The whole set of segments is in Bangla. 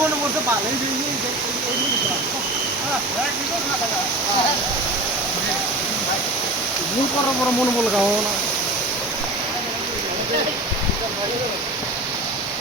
মনে করতে পারে ভুল করার পরে মনে বলে খাওয়া না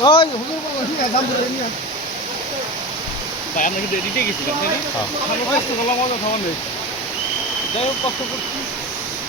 ওই হুজুর বলো ঠিক আছে দাম বলে নিয়ে ভাই আমরা কিন্তু এদিকে গেছিলাম ভালো কষ্ট করলাম মজা খাওয়া নেই যাই হোক কষ্ট করছি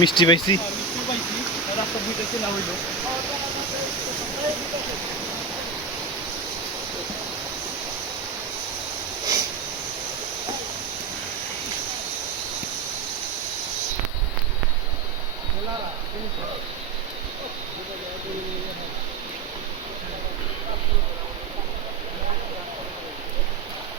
মিষ্টি পাইছি মিষ্টি পাইছি রাস্তা বুঝতেছি না হইলো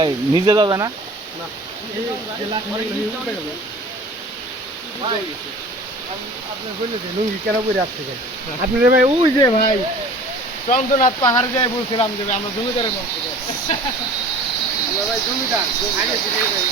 এই নিজে দাদা না আপনার বললে যে লুঙ্গি কেন করে আসছে আপনি রে ভাই ওই যে ভাই চন্দ্রনাথ পাহাড়ে যাই বলছিলাম যে আমরা জমিদারের মতো আমরা ভাই জমিদার আগে থেকে ভাই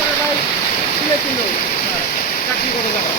আমরা ভাই ছিল চাকরি করে যাবো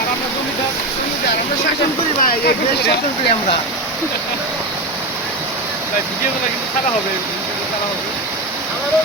আর আমরা জমিদার আমরা শাসন করি ভাই এই দেশ শাসন করি আমরা ভাই ভিডিওগুলো কিন্তু সারা হবে সারা হবে আমারও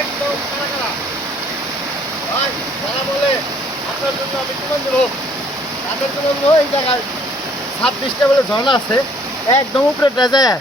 একদম কারা কারা ভাই যারা বলে আপনার জন্য আমি জীবন দেবো তাদের জন্য বলবো এই জায়গায় 26টা বলে ঝর্ণা আছে একদম উপরে ড্রেজায়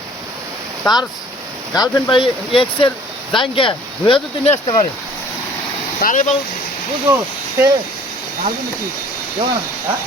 তার গার্লফ্রেন্ড ভাই এক্সের জাইনকে ধুয়ে যদি নিয়ে আসতে পারে তার এবং বুঝো সে গার্লফ্রেন্ড কি কেমন হ্যাঁ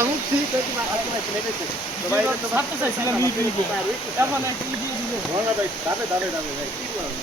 আমি ঠিক আছে ছাড়তে চাইছিলাম ইউটিউবে এখন একটু দিয়ে দিলে ভাই দাবে দাবে দাবে ভাই কি বলেন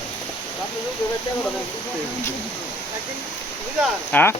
হ্যাঁ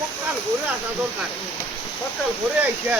সকাল ভোরে আসা দরকার সকাল ভোরে আইসা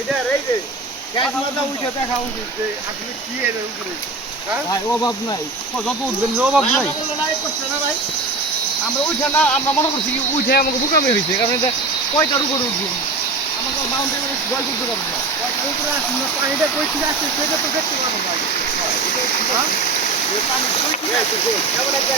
এটা এই যে গ্যাস মাথা উঠে দেখা উচিত যে আসলে কি এর উপরে ভাই অভাব নাই যত উঠবেন অভাব নাই ভাই আমরা উঠে না আমরা মনে করছি কি উঠে আমাকে বুকামি হয়েছে কারণ এটা কয়টার উপরে উঠবো আমাকে মাউন্টেন জয় করতে পারবো না উপরে আসুন না পানিটা কই থেকে আসছে সেটা তো দেখতে পারবো ভাই হ্যাঁ পানি কই থেকে আসছে কেমন একটা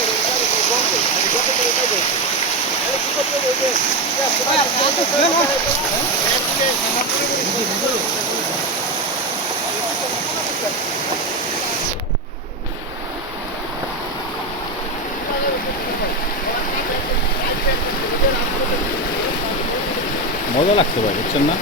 মজা লাগছে ভাই বুঝছেন না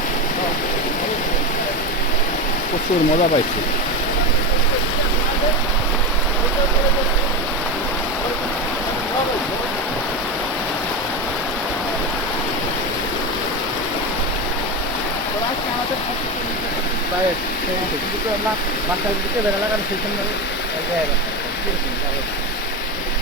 প্রচুর মজা পাইছি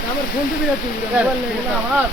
আমার ফোন দিবি আমার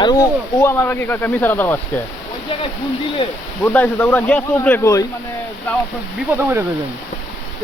আর ও আমার কি কাকা মিশারা দাও আজকে ওই জায়গায় ফোন দিলে বুঝাইছে তো ওরা গ্যাস উপরে কই মানে যাওয়া বিপদে পড়ে যাবেন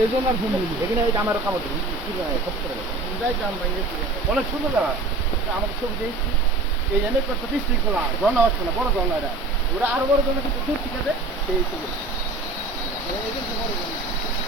এই জন্য আর ফোন দিলি এখানে আমার খাবার অনেক সুন্দর জায়গা আমাকে ছবি দিয়েছি এই জন্য কত ডিস্ট্রিক্ট খোলা ঝর্ণা হচ্ছে না বড় ঝর্ণা এটা ওরা আরো বড় ঝর্ণা কিন্তু দূর ঠিক আছে সেই ছবি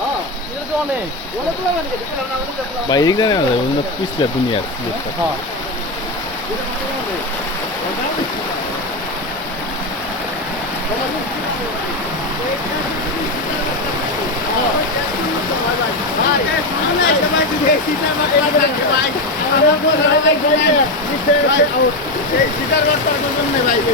হ্যাঁ এটা তো অনেক অনেকগুলো ভাই এদিক জানে না ওগুলো পিছলা দুনিয়ার হ্যাঁ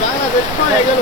বাংলাদেশ হয়ে গেল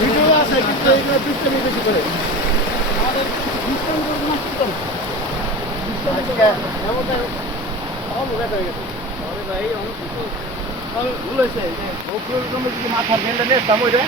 ভিডিও আছে কিন্তু এইগুলো দুষ্টামি বেশি করে আমাদের দুষ্টামি করবো না অল্প ব্যথা হয়ে গেছে আরে ভাই অনেক কিছু ভুল হয়েছে যে ওপরের জন্য যদি মাথার বেলটা নিতাম ওই রে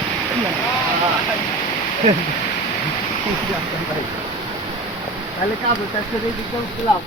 তাহলে কাজ হচ্ছে আজকে এই দিকটা ছিলাম